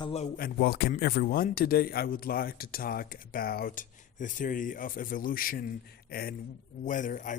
Hello and welcome everyone. Today I would like to talk about the theory of evolution and whether I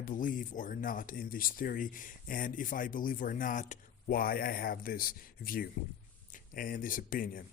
believe or not in this theory, and if I believe or not, why I have this view and this opinion.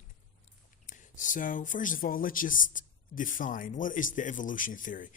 So first of all, let's just define what is the evolution theory.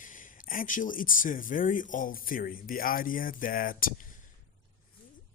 Actually, it's a very old theory. The idea that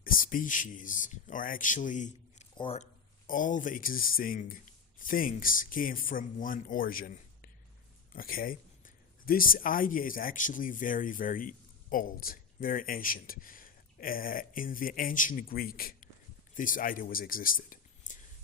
species or all the existing things came from one origin. Okay? This idea is actually very, very old, very ancient. In the ancient Greek, this idea was existed.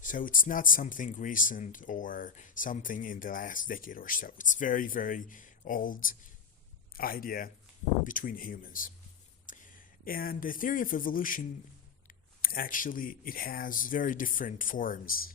So it's not something recent or something in the last decade or so. It's very, very old idea between humans. And the theory of evolution, actually, it has very different forms,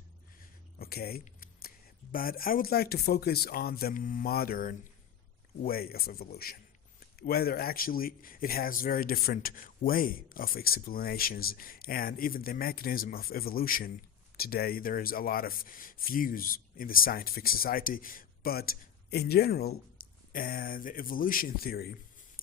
okay? But I would like to focus on the modern way of evolution, whether actually it has very different way of explanations, and even the mechanism of evolution. Today there is a lot of views in the scientific society, but in general, the evolution theory,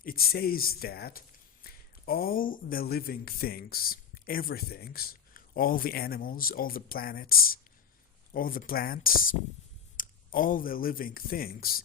it says that all the living things, everything, all the animals, all the planets, all the plants, all the living things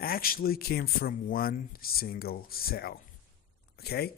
actually came from one single cell. Okay?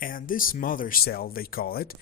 And this mother cell, they call it,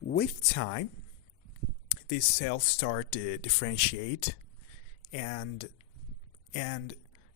with time, this cell start to differentiate and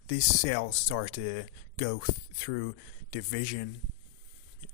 this cell start to go through division,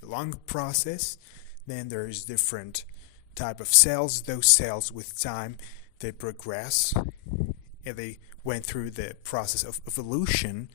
long process. Then there's different type of cells. Those cells with time they progress and they went through the process of evolution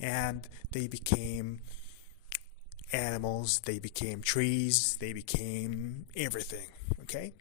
and they became animals, they became trees, they became everything. Okay?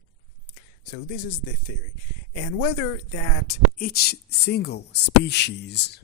So this is the theory. And whether that each single species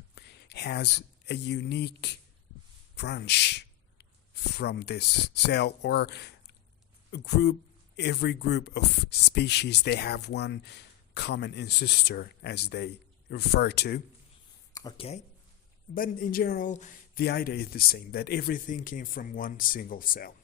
has a unique branch from this cell, or every group of species, they have one common ancestor, as they refer to. Okay? But in general, the idea is the same, that everything came from one single cell.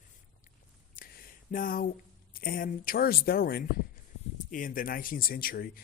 Now, and Charles Darwin, in the 19th century,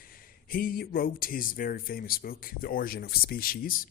he wrote his very famous book, The Origin of Species,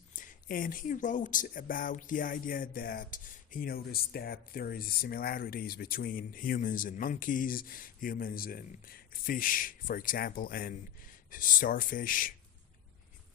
and he wrote about the idea that he noticed that there is similarities between humans and monkeys, humans and fish, for example, and starfish,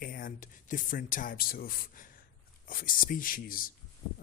and different types of species,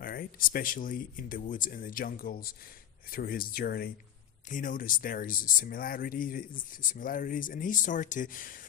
all right, especially in the woods and the jungles. Through his journey, he noticed there is similarities, and he started to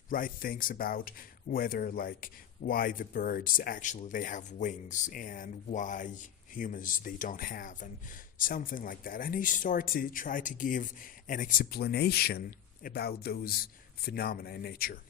write things about whether, like, why the birds actually they have wings and why humans they don't have, and something like that. And he started to try to give an explanation about those phenomena in nature,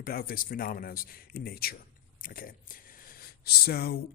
about these phenomena in nature. Okay, so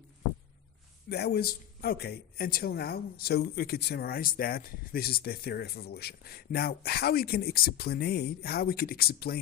that was okay until now. So we could summarize that this is the theory of evolution. Now, how we could explain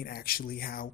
actually how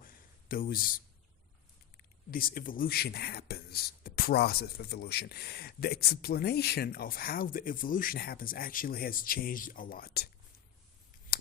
this evolution happens, the process of evolution. The explanation of how the evolution happens actually has changed a lot.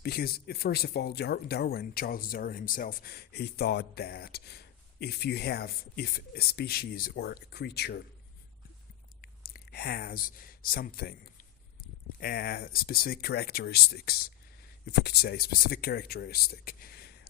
Because first of all, Charles Darwin himself, he thought that if a species or a creature has something, specific characteristics, if we could say specific characteristic,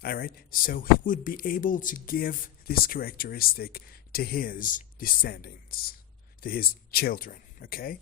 all right, so he would be able to give this characteristic to his descendants, to his children, okay?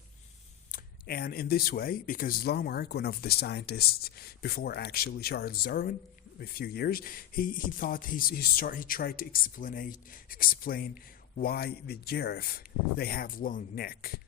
And in this way, because Lamarck, one of the scientists before actually Charles Darwin, a few years, he tried to explain why the giraffe they have long neck,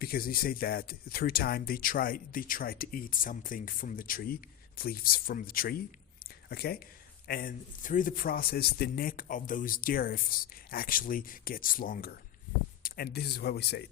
because he said that through time they tried to eat something from the tree, leaves from the tree, okay, and through the process the neck of those giraffes actually gets longer, and this is what we said.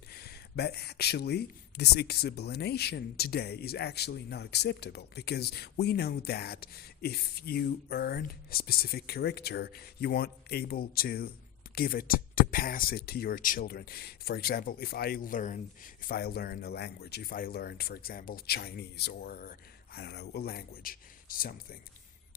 But actually, this explanation today is actually not acceptable because we know that if you earn a specific character, you won't able to give it to pass it to your children. For example, if I learn a language, if I learned, for example, Chinese or I don't know, a language, something,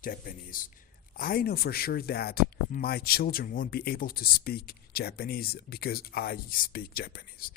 Japanese, I know for sure that my children won't be able to speak Japanese because I speak Japanese.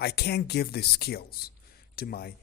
I can't give the skills to my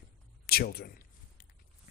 children.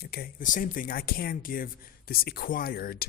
Okay, the same thing, I can't give this acquired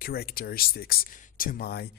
characteristics to my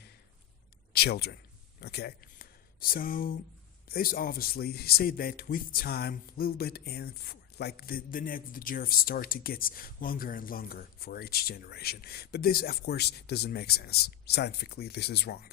children. Okay, so this obviously say that with time, a little bit, and like the neck of the giraffe start to get longer and longer for each generation. But this, of course, doesn't make sense. Scientifically, this is wrong.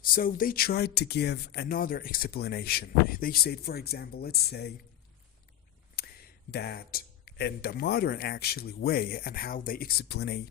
So they tried to give another explanation. They said, for example, let's say that in the modern actually way and how they explain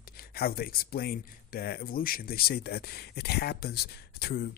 the evolution, they say that it happens through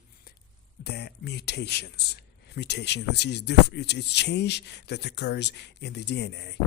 the mutations, which is different. It's change that occurs in the DNA.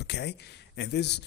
Okay, and this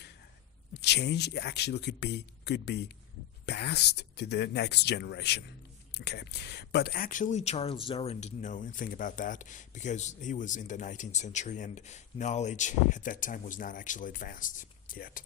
change actually could be passed to the next generation. Okay, but actually Charles Darwin didn't know anything about that because he was in the 19th century and knowledge at that time was not actually advanced yet.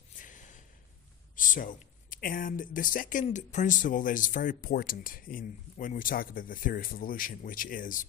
So, and the second principle that is very important in when we talk about the theory of evolution, which is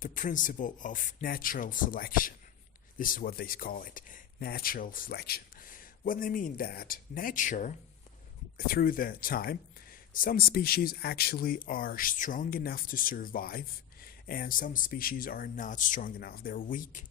the principle of natural selection. This is what they call it, natural selection. What they mean that nature, through the time, some species actually are strong enough to survive, and some species are not strong enough. They're weak,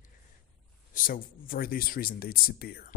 so for this reason they disappear.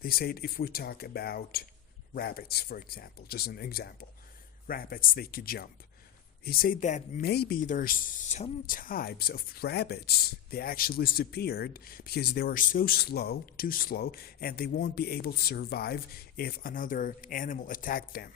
They said if we talk about rabbits, for example, just an example, rabbits, they could jump. He said that maybe there's some types of rabbits, they actually disappeared because they were so slow, too slow, and they won't be able to survive if another animal attacked them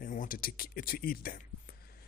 and wanted to eat them.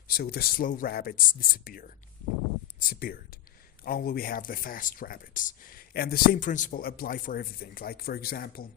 So the slow rabbits disappeared. Only we have the fast rabbits. And the same principle apply for everything. Like, for example,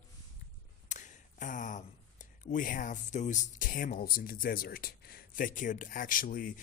we have those camels in the desert. They could actually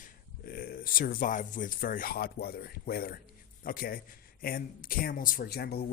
survive with very hot weather. Okay? And camels, for example,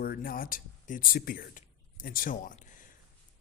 they disappeared, and so on.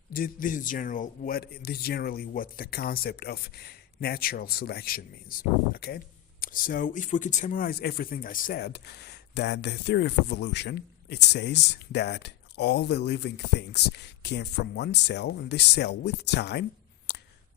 This is generally what the concept of natural selection means. Okay? So if we could summarize everything I said, that the theory of evolution, it says that all the living things came from one cell, and this cell with time,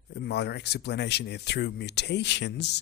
the modern explanation is through mutations,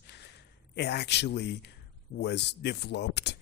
it actually was developed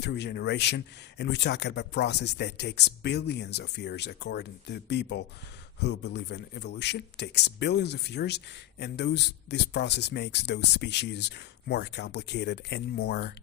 through generation, and we talk about a process that takes billions of years according to people who believe in evolution. It takes billions of years, and this process makes those species more complicated and more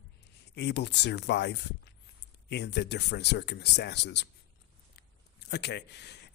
able to survive in the different circumstances. Okay,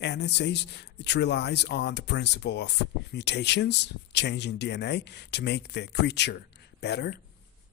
and it says it relies on the principle of mutations, changing DNA to make the creature better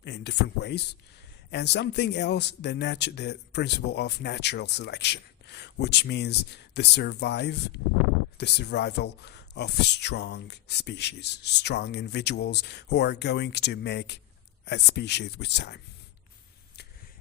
in different ways, and something else, the principle of natural selection, which means the survival of strong species, strong individuals who are going to make a species with time.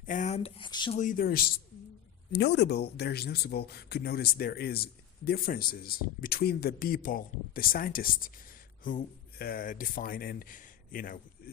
And actually there's noticeable could notice there is differences between the people, the scientists who define and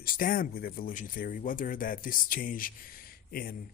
stand with evolution theory, whether that this change in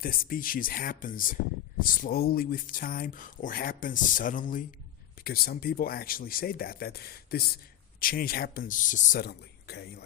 the species happens slowly with time or happens suddenly, because some people actually say that this change happens just suddenly. Okay,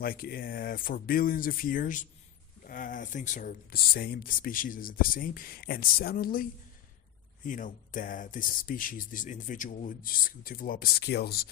like for billions of years, things are the same, the species is the same, and suddenly, that this individual would just develop skills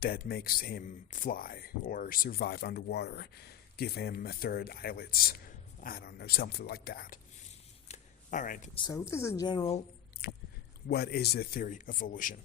that makes him fly or survive underwater, give him a third eyelids, I don't know, something like that. All right, so this in general, what is the theory of evolution?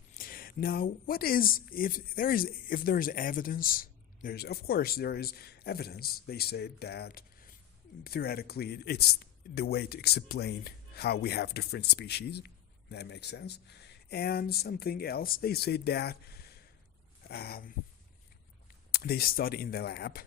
Now, what is if there is evidence? There is evidence. They say that theoretically, it's the way to explain how we have different species. That makes sense. And something else, they say that they study in the lab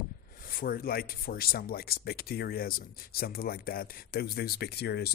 for some like bacteria and something like that. Those bacteria,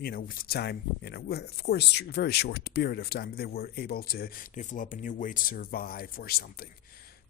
with time, of course, very short period of time, they were able to develop a new way to survive or something.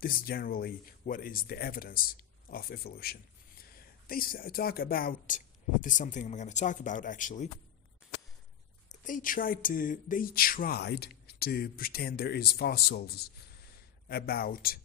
This is generally what is the evidence of evolution. They talk about this is something I'm going to talk about actually. They tried to pretend there is fossils about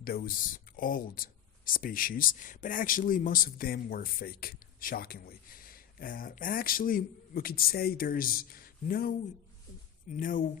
those old species, but actually most of them were fake, shockingly. And actually, we could say there's no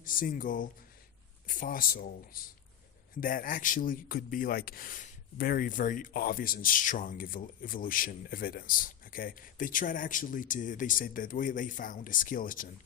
single fossils that actually could be like very, very obvious and strong evolution evidence. Okay, they tried they said that they found a skeleton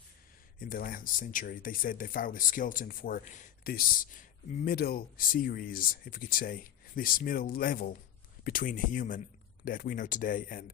in the last century. They said they found a skeleton for this middle series, if you could say, this middle level between human that we know today and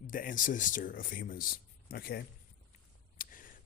the ancestor of humans. Okay,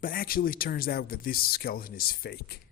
but actually it turns out that this skeleton is fake.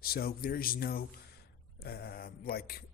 So there is no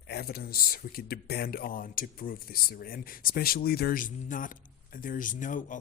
evidence we could depend on to prove this theory, and especially there's no a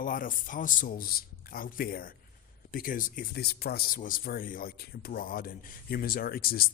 lot of fossils out there, because if this process was very broad and humans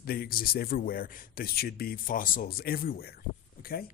they exist everywhere, there should be fossils everywhere. Okay,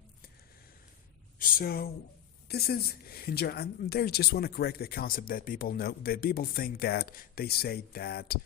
so this is in general. They just want to correct the concept that people think that they say that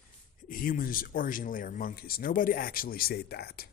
humans originally are monkeys. Nobody actually said that.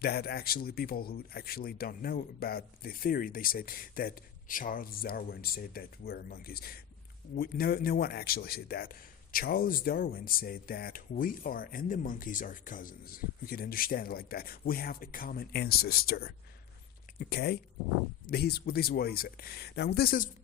That actually people who actually don't know about the theory, they say that Charles Darwin said that we're monkeys. No one actually said that. Charles Darwin said that we are and the monkeys are cousins. We could understand it like that. We have a common ancestor. Okay? This is what he said. Now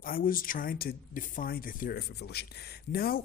I was trying to define the theory of evolution. Now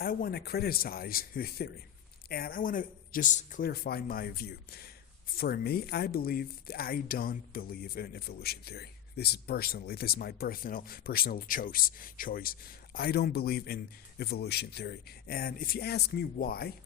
I want to criticize the theory, and I want to just clarify my view. For me, I don't believe in evolution theory. This is my personal choice. I don't believe in evolution theory. And if you ask me why,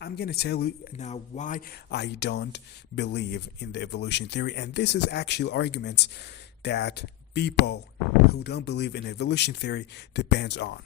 I'm going to tell you now why I don't believe in the evolution theory. And this is actually arguments that people who don't believe in evolution theory depends on.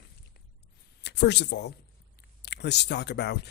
First of all, let's talk about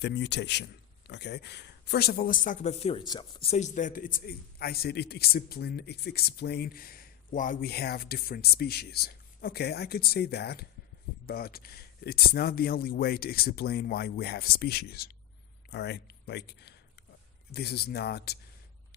the mutation. Okay. First of all, let's talk about the theory itself. It says that it explain why we have different species. Okay, I could say that, but it's not the only way to explain why we have species. All right, this is not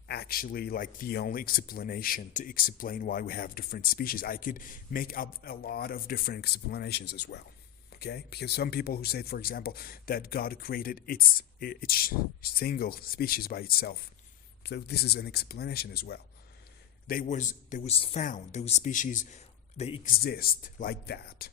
actually the only explanation to explain why we have different species. I could make up a lot of different explanations as well. Okay, because some people who say, for example, that God created its single species by itself. So this is an explanation as well. There was found those species, they exist like that,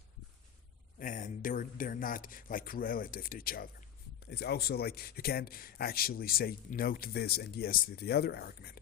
and they're not relative to each other. It's also you can't actually say no to this and yes to the other argument.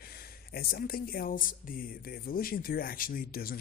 And something else, the evolution theory actually doesn't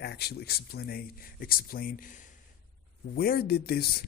actually explain where did this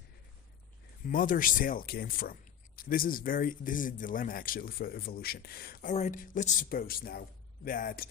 mother cell came from. This is a dilemma actually for evolution. All right, let's suppose now that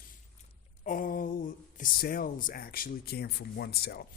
all the cells actually came from one cell.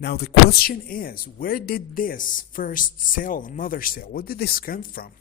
Now the question is, where did this first cell, mother cell, where did this come from?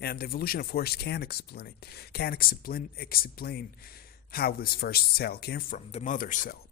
And evolution, of course, can't explain how this first cell came from, the mother cell.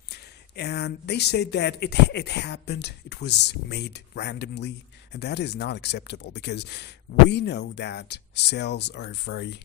And they say that it happened, it was made randomly, and that is not acceptable, because we know that cells are very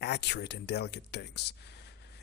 accurate and delicate things.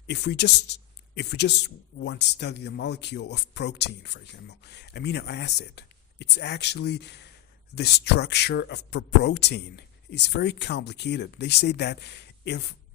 If we just want to study the molecule of protein, for example, amino acid, it's actually the structure of protein is very complicated. They say that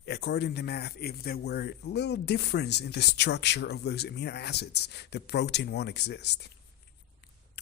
according to math, if there were a little difference in the structure of those amino acids, the protein won't exist.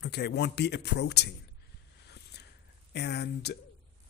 Okay, it won't be a protein. And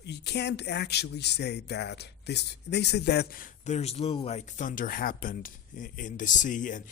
you can't actually say that they said that there's little like thunder happened in the sea and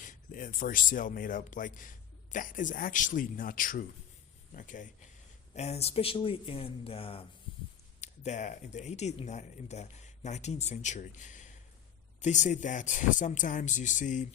first cell made up like that is actually not true. Okay, and especially in the 18th in the 19th century, they say that sometimes you see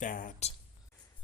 that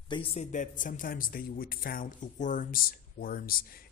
they said that sometimes they would found worms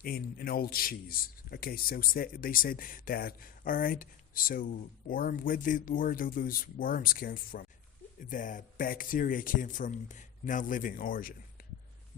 in an old cheese. Okay, so they said that all right, so where do those worms came from? The bacteria came from non-living origin,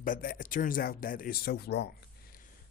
but it turns out that is so wrong.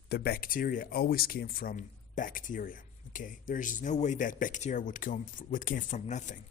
The bacteria always came from bacteria. Okay, there's no way that bacteria would came from nothing.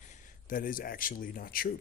That is actually not true.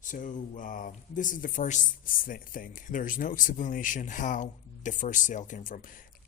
So this is the first thing. There's no explanation how the first cell came from.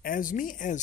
As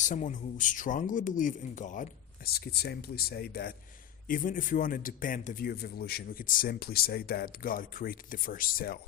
someone who strongly believes in God, I could simply say that even if you want to depend the view of evolution, we could simply say that God created the first cell.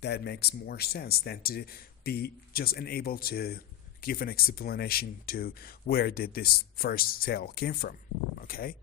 That makes more sense than to be just unable to give an explanation to where did this first cell came from. Okay?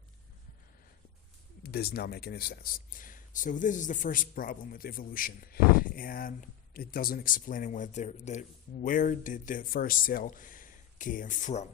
Does not make any sense. So this is the first problem with evolution, and it doesn't explain where did the first cell came from.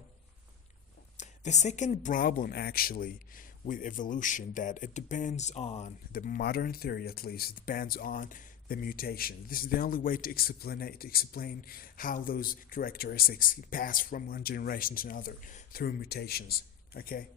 The second problem actually with evolution that it depends on the modern theory, at least it depends on the mutation. This is the only way to explain how those characteristics pass from one generation to another through mutations. Okay?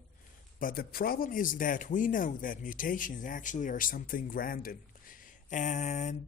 But the problem is that we know that mutations actually are something random. And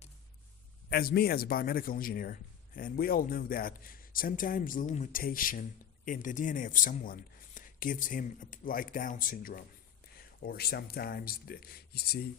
as a biomedical engineer, and we all know that sometimes little mutation in the DNA of someone gives him like Down syndrome. Or sometimes you see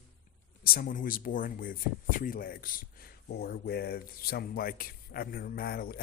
someone who is born with 3 legs or with some like abnormality,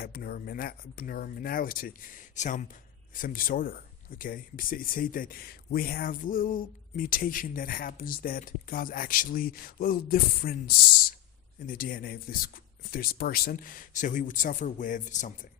some disorder. Okay, say that we have little mutation that happens that cause actually little difference in the DNA of this person, so he would suffer with something.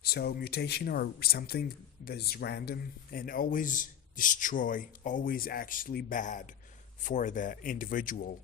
So mutation are something that's random and always always actually bad for the individual.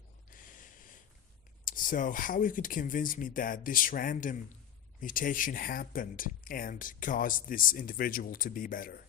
So how you could convince me that this random mutation happened and caused this individual to be better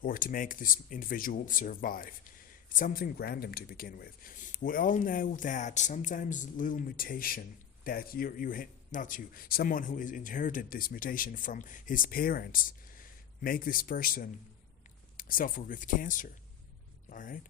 or to make this individual survive? It's something random to begin with. We all know that sometimes little mutation that someone who has inherited this mutation from his parents make this person suffer with cancer. All right?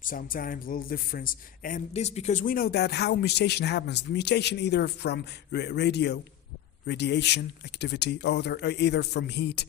Sometimes little difference, and this because we know that how mutation happens. The mutation either from radiation activity, or either from heat,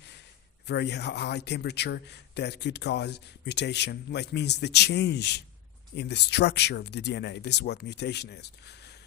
very high temperature that could cause mutation, like means the change in the structure of the DNA. This is what mutation is.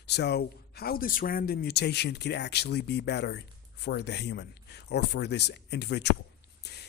So how this random mutation could actually be better for the human or for this individual.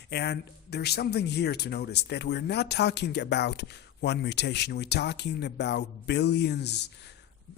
And there's something here to notice, that we're not talking about one mutation. We're talking about billions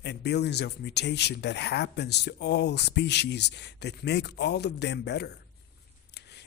and billions of mutation that happens to all species that make all of them better.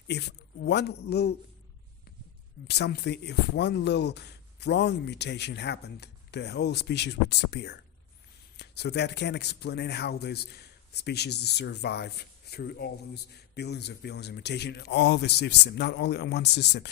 If one little wrong mutation happened, the whole species would disappear. So that can explain how this species survive through all those billions of mutation in all the system, not only on one system.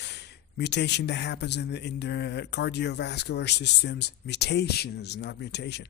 Mutation that happens in the cardiovascular systems, mutations, not mutation.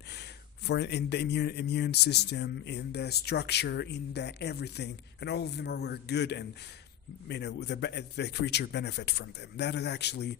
For in the immune system, in the structure, in the everything, and all of them are good, and the creature benefit from them. That is actually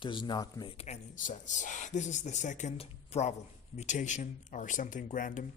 does not make any sense. This is the second problem. Mutation are something random.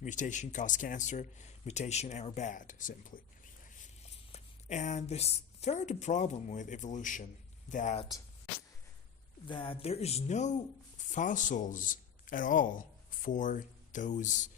Mutation cause cancer. Mutation are bad, simply. And this third problem with evolution, that there is no fossils at all for those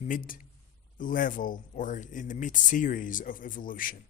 mid-level or in the mid-series of evolution.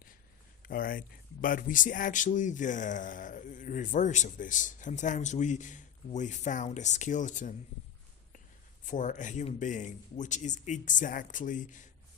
All right, but we see actually the reverse of this. Sometimes we found a skeleton for a human being, which is exactly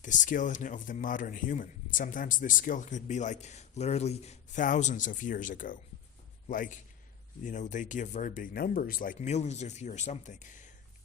the skeleton of the modern human. Sometimes the scale could be like literally thousands of years ago. Like, they give very big numbers, like millions of years or something.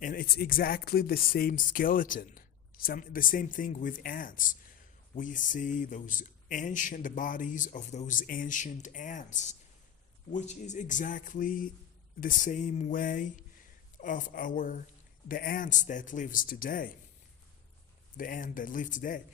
And it's exactly the same skeleton. The same thing with ants. We see the bodies of those ancient ants, which is exactly the same way of the ants that lives today. The ant that live today.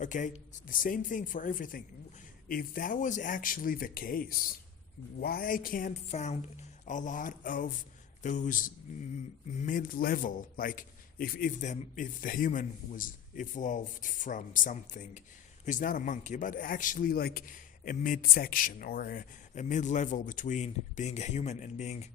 Okay? The same thing for everything. If that was actually the case, why I can't find a lot of those mid-level, like if the human was evolved from something who's not a monkey, but actually like a mid-section or a mid-level between being a human and being,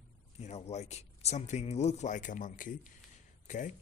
like something look like a monkey, okay?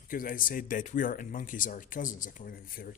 Because I said that and monkeys are cousins according to the theory.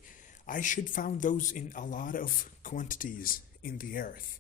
I should find those in a lot of quantities in the earth.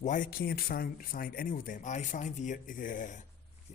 Why I can't find any of them? I find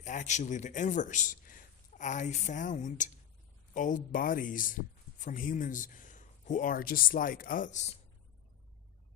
actually the inverse. I found old bodies from humans who are just like us.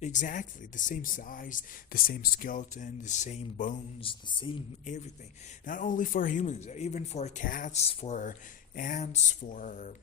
Exactly the same size, the same skeleton, the same bones, the same everything. Not only for humans, even for cats, for ants, for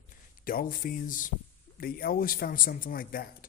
dolphins. They always found something like that.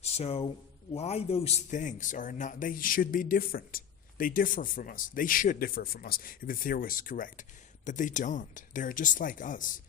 So why those things are not, they should be different. They differ from us. They should differ from us if the theory was correct. But they don't. They're just like us.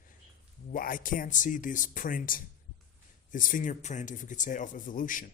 I can't see this fingerprint, if we could say, of evolution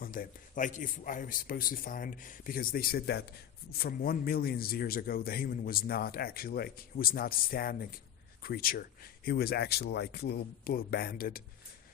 on them. Like if I was supposed to find, because they said that from 1 million years ago, the human was not actually was not a standing creature. He was actually like a little banded,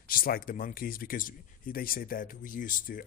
just like the monkeys, because they say that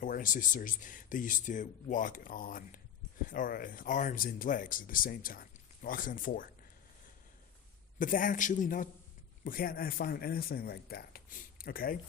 our ancestors, they used to walk on arms and legs at the same time, walks on four. But that actually we can't find anything like that, okay?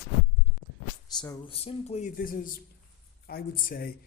So simply I would say,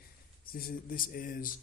this is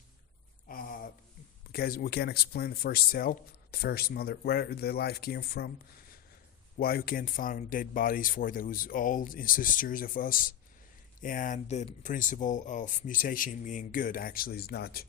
because we can't explain the first cell, the first mother, where the life came from, why we can't find dead bodies for those old ancestors of us, and the principle of mutation being good actually is not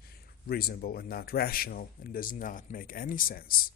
reasonable and not rational and does not make any sense.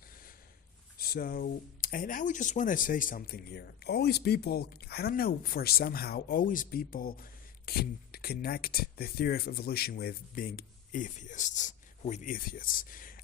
So, and I would just want to say something here. Always people, I don't know, for somehow, always people can connect the theory of evolution with being atheists.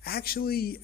Actually,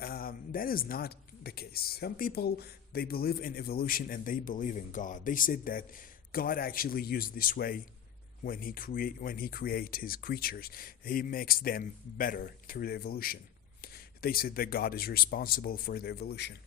that is not the case. Some people, they believe in evolution and they believe in God. They said that God actually used this way when he create his creatures. He makes them better through the evolution. They said that God is responsible for the evolution.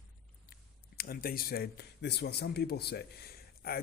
And they said, this is what some people say.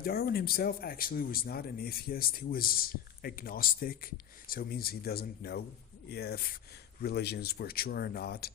Darwin himself actually was not an atheist. He was agnostic, so it means he doesn't know if religions were true or not.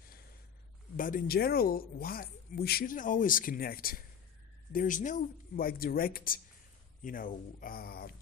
But in general, why we shouldn't always connect. There's no direct,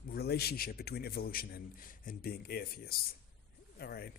relationship between evolution and being atheist. All right.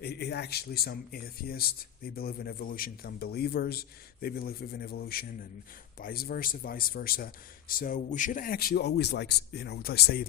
It actually, some atheists, they believe in evolution. Some believers, they believe in evolution, and vice versa. So we should actually always say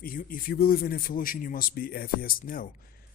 if you believe in evolution, you must be atheist. No,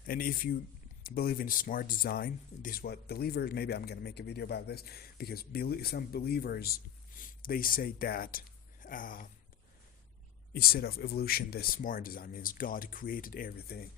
and if you believe in smart design, this is what believers. Maybe I'm going to make a video about this, because some believers, they say that instead of evolution, the smart design means God created everything.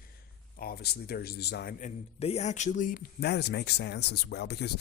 Obviously there's design, and that makes sense as well, because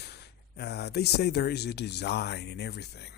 they say there is a design in everything.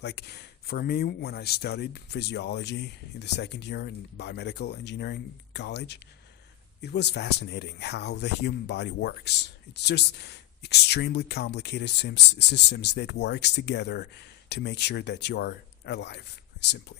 Like for me, when I studied physiology in the second year in biomedical engineering college, it was fascinating how the human body works. It's just extremely complicated systems that works together to make sure that you are alive, simply.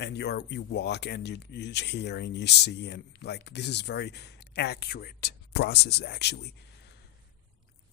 And you walk and you hear and you see, and this is very accurate process actually.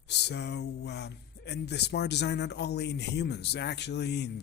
So and the smart design not only in humans, actually in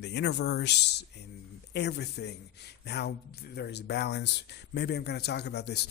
the universe, in everything, and how there is a balance. Maybe I'm going to talk about this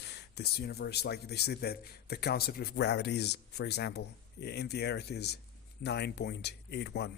universe. Like they say that the concept of gravity is, for example, in the Earth is 9.81,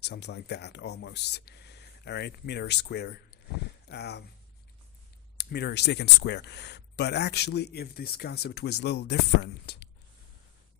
something like that almost. all right, meter square, meter second square. But actually, if this concept was a little different,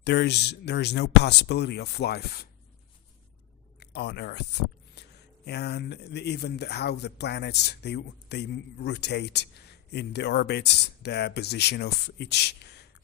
there is no possibility of life on Earth, and even how the planets they rotate in the orbits, the position of each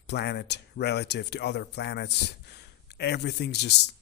planet relative to other planets, everything's just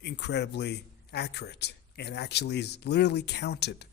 incredibly accurate and actually is literally counted.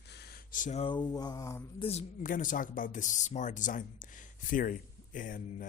So I'm going to talk about this smart design theory in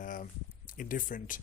different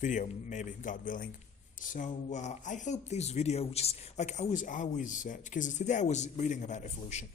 video, maybe, God willing. So I hope this video just like I was always because today I was reading about evolution,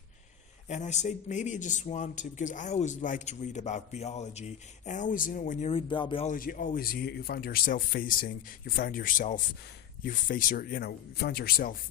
and I said maybe I just want to, because I always like to read about biology, and I always, when you read about biology, always you find yourself find yourself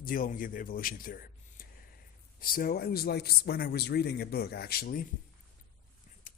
dealing with the evolution theory. So I was like, when I was reading a book actually,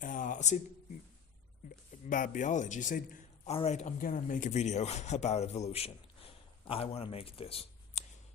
I said about biology, I said, all right, I'm gonna make a video about evolution. I want to make this.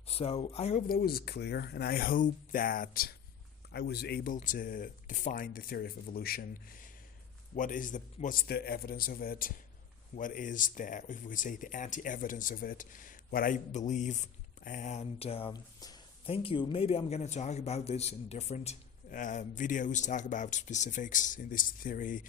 So I hope that was clear, and I hope that I was able to define the theory of evolution. What's the evidence of it? What is the, if we could say, the anti-evidence of it? What I believe, and thank you. Maybe I'm gonna talk about this in different videos. Talk about specifics in this theory,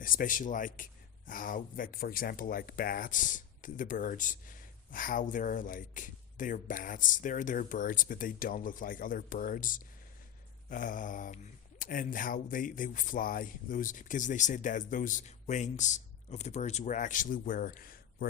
especially like how, like for example, like bats, the birds, how they're bats, they're birds, but they don't look like other birds, and how they fly, those, because they said that those wings of the birds were actually were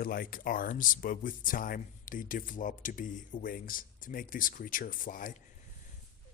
like arms, but with time they developed to be wings to make this creature fly.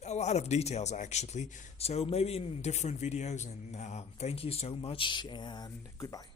A lot of details actually, so maybe in different videos, and thank you so much, and goodbye.